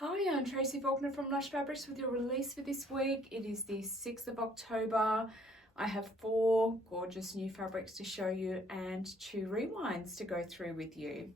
Hi, I'm Tracy Faulkner from Lush Fabrics with your release for this week. It is the 6th of October. I have 4 gorgeous new fabrics to show you and 2 rewinds to go through with you.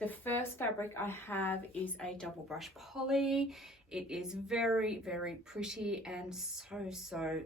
The first fabric I have is a double brush poly. It is very, very pretty and so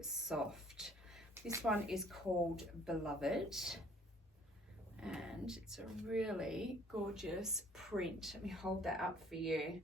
soft. This one is called Beloved and it's a really gorgeous print. Let me hold that up for you.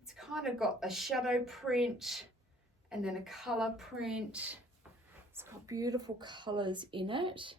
It's kind of got a shadow print and then a colour print. It's got beautiful colours in it.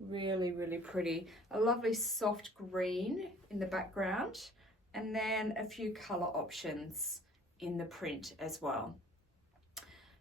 Really, really pretty. A lovely soft green in the background and then a few colour options in the print as well.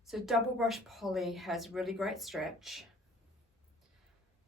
So double brush poly has really great stretch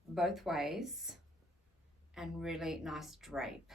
both ways and really nice drape.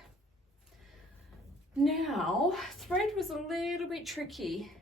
Now, thread was a little bit tricky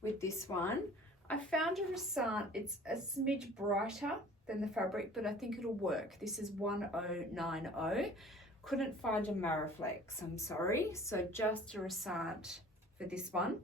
with this one. I found a result, it's a smidge brighter than the fabric, but I think it'll work. This is 1090. Couldn't find a Mariflex, I'm sorry. So just a result for this one.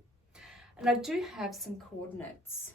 And I do have some coordinates.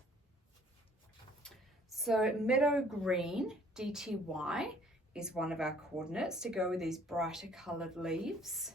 So Meadow Green, DTY, is one of our coordinates to go with these brighter coloured leaves.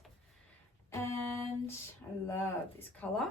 And I love this colour.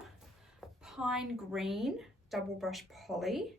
Pine Green, double brush poly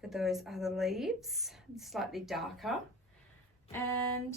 for those other leaves, slightly darker. And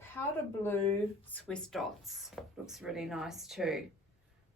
Powder Blue Swiss Dots, looks really nice too,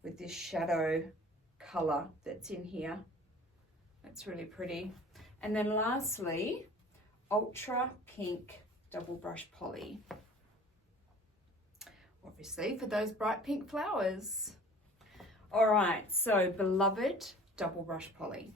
with this shadow colour that's in here. That's really pretty. And then lastly, Ultra Pink double brush poly. Obviously for those bright pink flowers. All right, so Beloved double brush poly.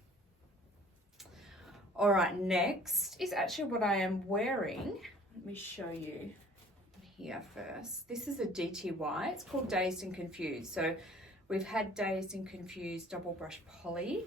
All right, next is actually what I am wearing. Let me show you here first. This is a DTY, it's called Dazed and Confused. So we've had Dazed and Confused double brush poly,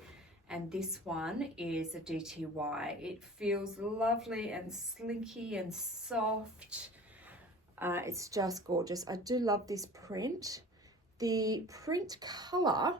and this one is a DTY. It feels lovely and slinky and soft. It's just gorgeous. I do love this print. The print color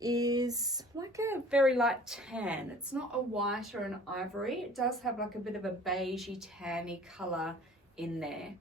is like a very light tan. It's not a white or an ivory. It does have like a bit of a beigey, tanny color in there.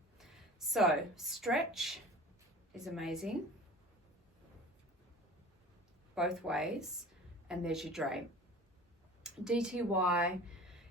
So stretch is amazing both ways, and there's your drape. DTY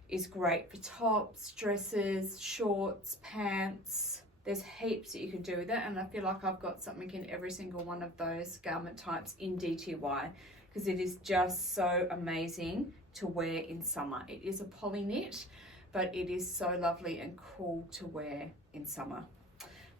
is great for tops, dresses, shorts, pants. There's heaps that you can do with it, and I feel like I've got something in every single one of those garment types in DTY because it is just so amazing to wear in summer. It is a poly knit, but it is so lovely and cool to wear in summer.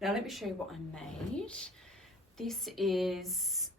Now let me show you what I made. This is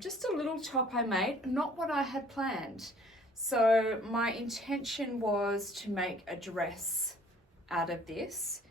just a little top I made, not what I had planned. So my intention was to make a dress out of this.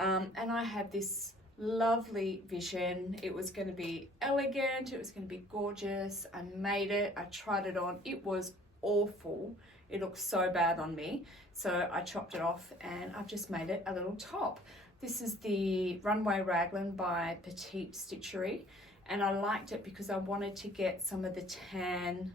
And I had this lovely vision. It was going to be elegant, it was going to be gorgeous. I made it, I tried it on, it was awful. It looked so bad on me. So I chopped it off and I've just made it a little top. This is the Runway Raglan by Petite Stitchery. And I liked it because I wanted to get some of the tan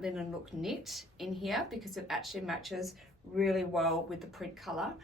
linen look knit in here because it actually matches really well with the print color.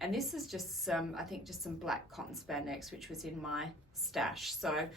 And this is just some, I think just some black cotton spandex, which was in my stash. So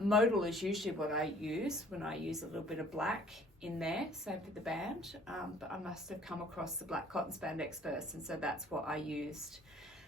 modal is usually what I use when I use a little bit of black in there, same for the band, but I must have come across the black cotton spandex first, and so that's what I used.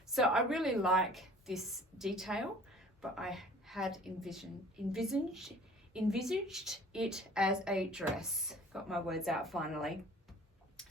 So I really like this detail, but I had envisaged it as a dress. Got my words out finally.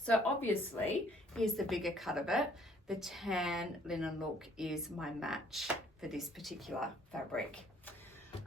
So obviously, here's the bigger cut of it. The tan linen look is my match for this particular fabric.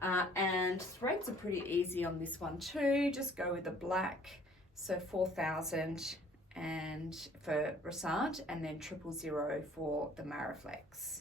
And threads are pretty easy on this one too. Just go with the black. So 4,000 and for Rassant, and then 000 for the Mariflex.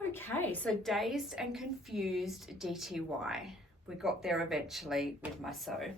Okay, so Dazed and Confused DTY. We got there eventually with my sew.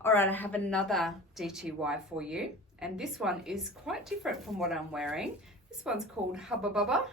All right, I have another DTY for you, and this one is quite different from what I'm wearing. This one's called Hubba Bubba,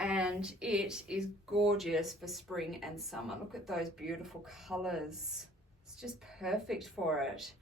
and it is gorgeous for spring and summer. Look at those beautiful colors. It's just perfect for it.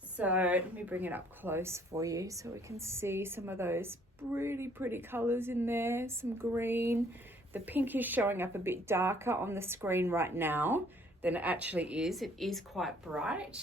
So let me bring it up close for you so we can see some of those really pretty colors in there. Some green. The pink is showing up a bit darker on the screen right now than it actually is. It is quite bright.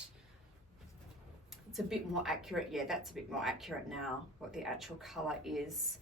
It's a bit more accurate. Yeah, that's a bit more accurate now, what the actual color is.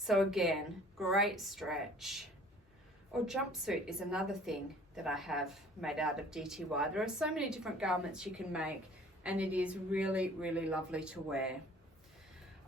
So again, great stretch. Or jumpsuit is another thing that I have made out of DTY. There are so many different garments you can make, and it is really, really lovely to wear.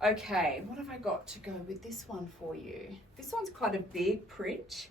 Okay, what have I got to go with this one for you? This one's quite a big print,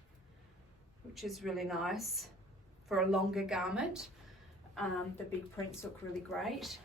which is really nice for a longer garment. The big prints look really great.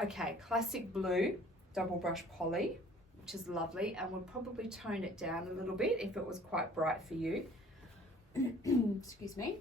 Okay, classic blue, double brush poly, which is lovely, and would probably tone it down a little bit if it was quite bright for you. Excuse me.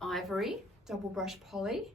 Ivory, double brush poly,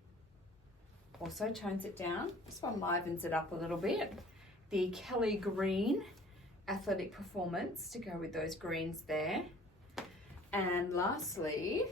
also tones it down. This one livens it up a little bit. The Kelly green, athletic performance, to go with those greens there. And lastly,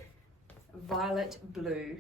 violet blue.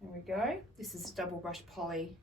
There we go. This is double brush poly.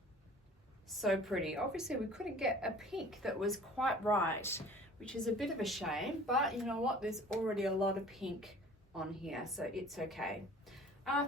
So pretty. Obviously we couldn't get a pink that was quite right, which is a bit of a shame, but you know what? There's already a lot of pink on here, so it's okay.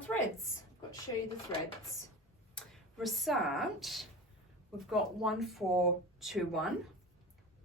Threads. I've got to show you the threads. Resant, we've got 1421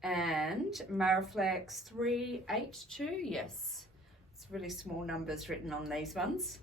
and Mariflex 382. Yes, it's really small numbers written on these ones.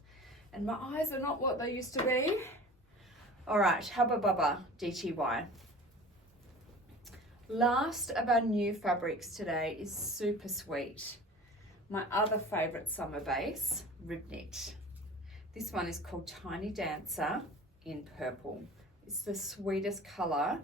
And my eyes are not what they used to be. All right, Hubba Bubba DTY. Last of our new fabrics today is super sweet. My other favorite summer base, rib knit. This one is called Tiny Dancer in purple. It's the sweetest color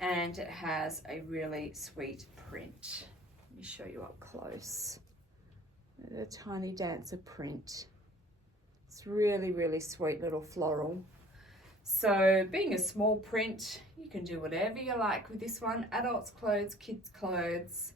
and it has a really sweet print. Let me show you up close. The Tiny Dancer print. It's really, really sweet little floral. So being a small print, you can do whatever you like with this one. Adults clothes, kids clothes,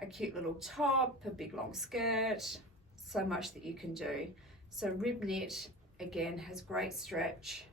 a cute little top, a big long skirt, so much that you can do. So rib knit, again, has great stretch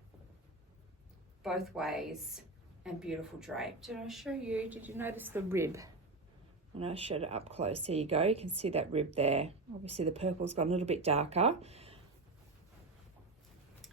both ways and beautiful drape. Did I show you? Did you notice the rib? When I showed it up close, there you go. You can see that rib there. Obviously the purple's gone a little bit darker.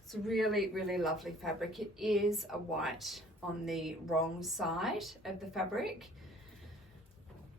It's a really, really lovely fabric. It is a white on the wrong side of the fabric.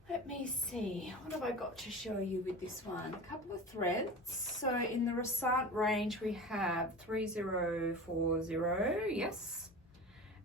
Let me see, what have I got to show you with this one? A couple of threads. So in the Resant range, we have 3040, yes.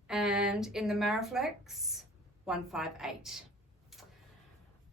And in the Mariflex, 158.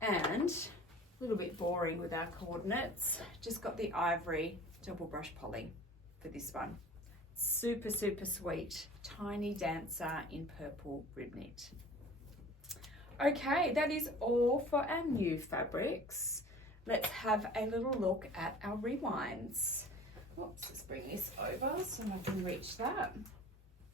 And a little bit boring with our coordinates, just got the ivory double brush poly for this one. Super, super sweet, Tiny Dancer in purple rib knit. Okay, that is all for our new fabrics. Let's have a little look at our rewinds. Oops, let's bring this over so I can reach that.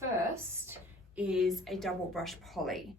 First is a double brush poly.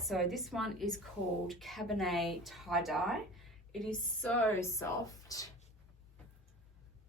So this one is called Cabernet Tie-Dye. It is so soft.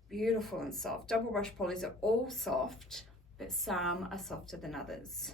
Beautiful and soft. Double brush polys are all soft, but some are softer than others.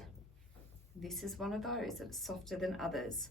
This is one of those that's softer than others.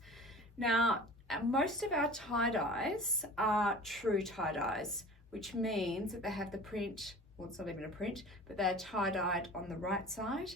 Now, most of our tie-dyes are true tie-dyes, which means that they have the print, well, it's not even a print, but they're tie-dyed on the right side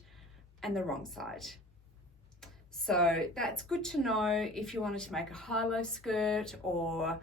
and the wrong side. So that's good to know if you wanted to make a high-low skirt or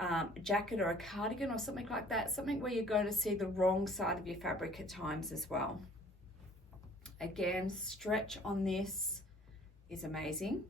a jacket or a cardigan or something like that, something where you're going to see the wrong side of your fabric at times as well. Again, stretch on this is amazing,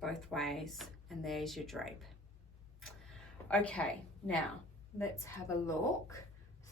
both ways, and there's your drape. Okay, now let's have a look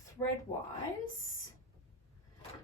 thread-wise.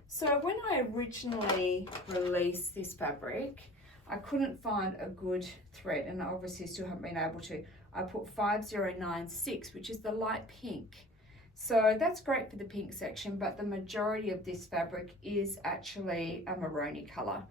So when I originally released this fabric, I couldn't find a good thread, and I obviously still haven't been able to. I put 5096, which is the light pink. So that's great for the pink section, but the majority of this fabric is actually a maroony color.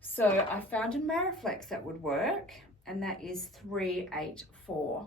So I found a Mariflex that would work, and that is 384.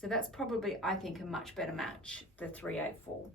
So that's probably, I think, a much better match, the 384.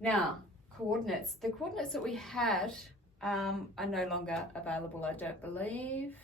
Now, coordinates. The coordinates that we had are no longer available, I don't believe.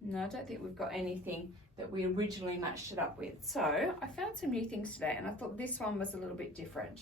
No, I don't think we've got anything that we originally matched it up with. So I found some new things today, and I thought this one was a little bit different.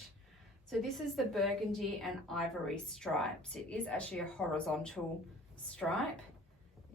So this is the burgundy and ivory stripes. It is actually a horizontal stripe,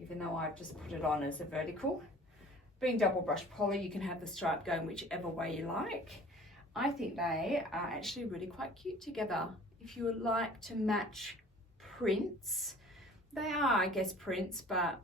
even though I've just put it on as a vertical. Being double brush poly, you can have the stripe going whichever way you like. I think they are actually really quite cute together. If you would like to match prints, they are, I guess, prints, but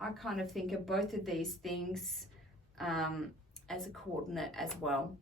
I kind of think of both of these things as a coordinate as well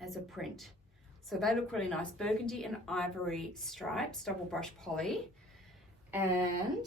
as a print. So they look really nice. Burgundy and ivory stripes, double brush poly. And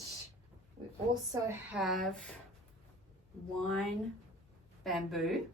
we also have wine bamboo,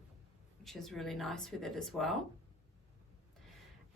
which is really nice with it as well.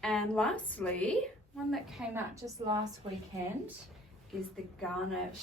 And lastly, one that came out just last weekend is the garnet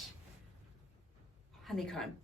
honeycomb.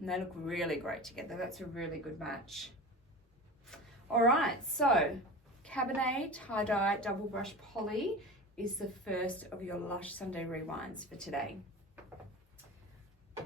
And they look really great together. That's a really good match. All right, so Cabernet tie-dye double brush poly is the first of your Lush Sunday Rewinds for today.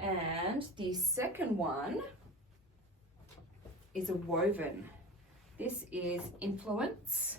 And the second one is a woven. This is Influence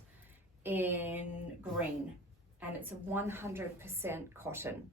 in green, and it's a 100% cotton.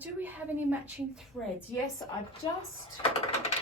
Do we have any matching threads? Yes, I've just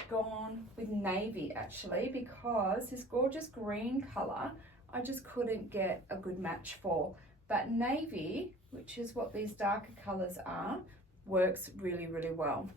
gone with navy actually, because this gorgeous green color I just couldn't get a good match for. But navy, which is what these darker colors are, works really, really well.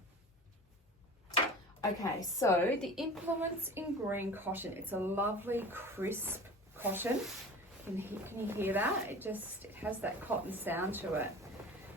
Okay, so the Influence in green cotton, it's a lovely crisp cotton. Can you hear that? It has that cotton sound to it.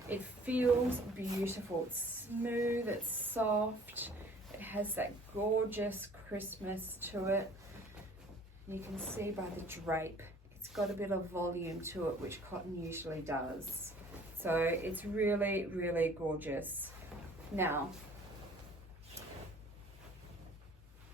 It feels beautiful. It's smooth, it's soft. It has that gorgeous crispness to it. You can see by the drape, it's got a bit of volume to it, which cotton usually does. So it's really, really gorgeous. Now,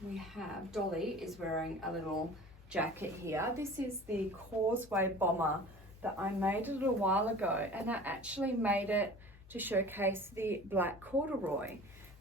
we have, Dolly is wearing a little jacket here. This is the Causeway Bomber that I made a little while ago, and I actually made it to showcase the black corduroy.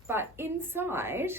But inside,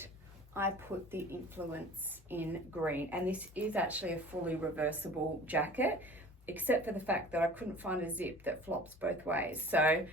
I put the Influence in green, and this is actually a fully reversible jacket, except for the fact that I couldn't find a zip that flops both ways. So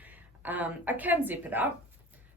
I can zip it up,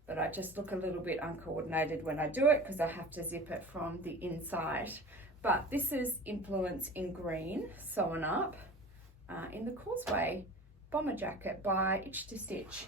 but I just look a little bit uncoordinated when I do it because I have to zip it from the inside. But this is Influence in green, sewn up in the Causeway Bomber jacket by Itch to Stitch.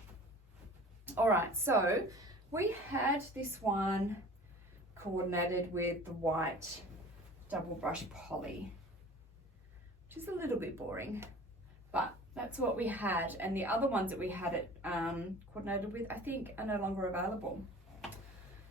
All right, so we had this one coordinated with the white double brush poly, which is a little bit boring, but that's what we had. And the other ones that we had it coordinated with, I think, are no longer available.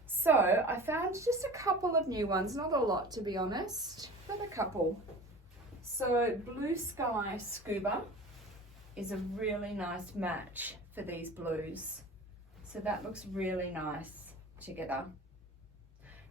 So I found just a couple of new ones, not a lot to be honest, but a couple. So Blue Sky Scuba is a really nice match for these blues. So that looks really nice together.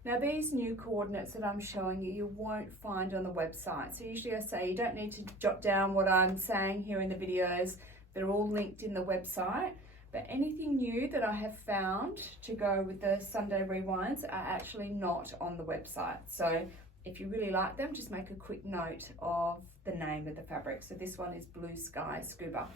Now these new coordinates that I'm showing you, you won't find on the website. So usually I say you don't need to jot down what I'm saying here in the videos. They're all linked in the website. But anything new that I have found to go with the Sunday Rewinds are actually not on the website. So if you really like them, just make a quick note of the name of the fabric. So this one is Blue Sky Scuba.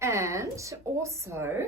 And also,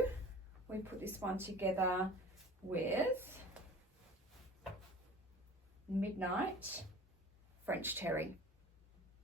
we put this one together with Midnight French Terry.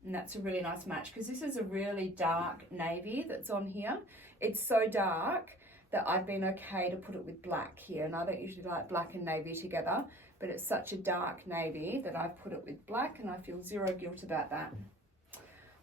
And that's a really nice match because this is a really dark navy that's on here. It's so dark that I've been okay to put it with black here. And I don't usually like black and navy together, but it's such a dark navy that I've put it with black and I feel zero guilt about that.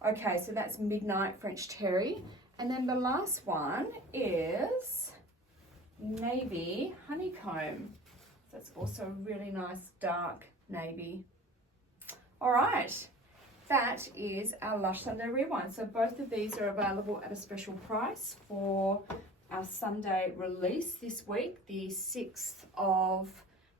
Okay, so that's Midnight French Terry. And then the last one is Navy Honeycomb. That's also a really nice dark navy. All right, that is our Lush Sunday Rewind. So both of these are available at a special price for our Sunday release this week, the 6th of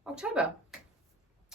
October.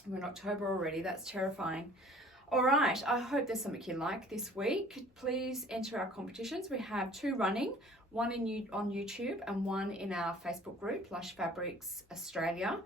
We're in October already, that's terrifying. All right, I hope there's something you like this week. Please enter our competitions. We have 2 running, one on YouTube and one in our Facebook group, Lush Fabrics Australia.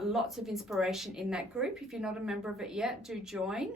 Lots of inspiration in that group. If you're not a member of it yet, do join.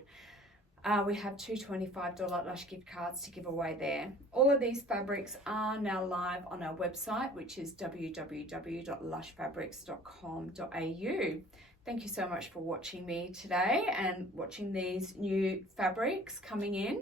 We have 2 $25 Lush gift cards to give away there. All of these fabrics are now live on our website, which is www.lushfabrics.com.au. Thank you so much for watching me today and watching these new fabrics coming in.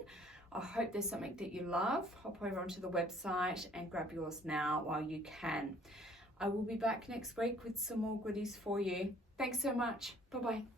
I hope there's something that you love. Hop over onto the website and grab yours now while you can. I will be back next week with some more goodies for you. Thanks so much. Bye-bye.